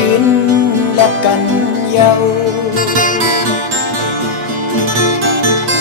ดินและกันเยา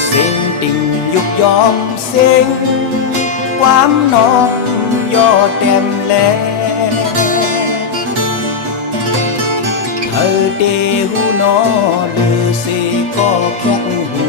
เสียงติ่งยุกยอมเสียงความน้องย่อเต็มแลเธอเดหูนอหรือสิก็แค่หู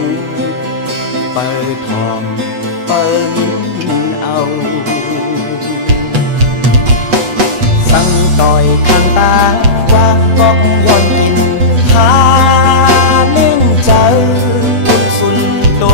เปิดทองเปิดเอาสั่งต่อยข้างตาวางกอกย้อนกินหาเลี้ยงเจอบุญสุนโต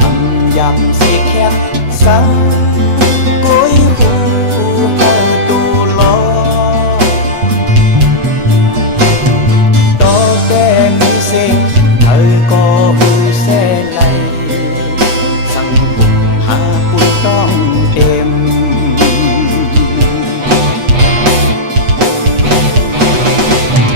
ทำยำสีแคบสั่งกุยหูเปิดดูลอดอแก้มีเสียงเธอก็หูแซ่ไหลสั่งบุญหาบุญต้องเต็ม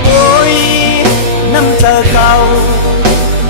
โอ้ยน้ำเจอเก่า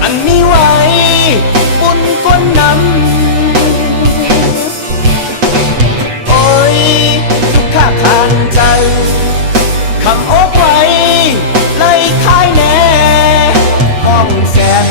อันนี้ไว้บุญก้นน้ำโอ้ยทุกข้าทานใจคำอกไว้เลยคายแน่ห้องแสน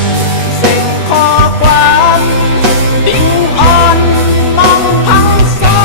เสียงข้อความดิ่งอ่อนมองพังสา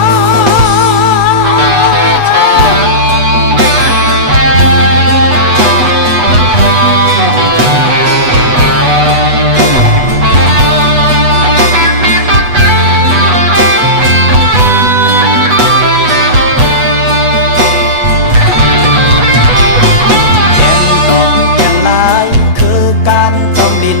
แข่งต้องแข่งลายคือการจอมดิน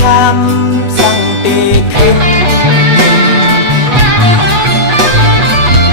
ทำสั่งตีขึ้น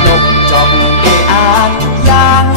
นกจอกได้อ่านยัง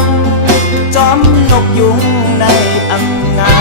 จอมนกยุงในอังงา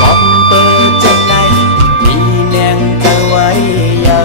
บอกเปิดเจนในมีแนงเจอไว้เยา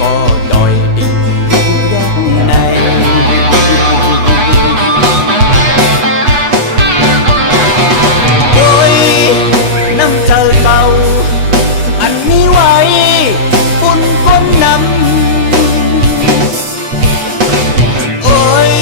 ก็ดอยดิ่งย่องในโอ้ยน้ำเจอเก่าอันนี้ไว้ปุ่นก้นน้ำโอ้ย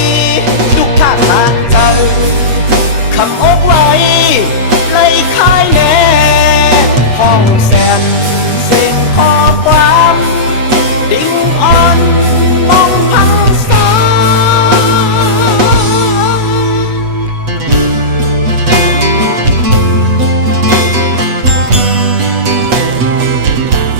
ทุกท่าทางเจอคำอกไว้เลยคา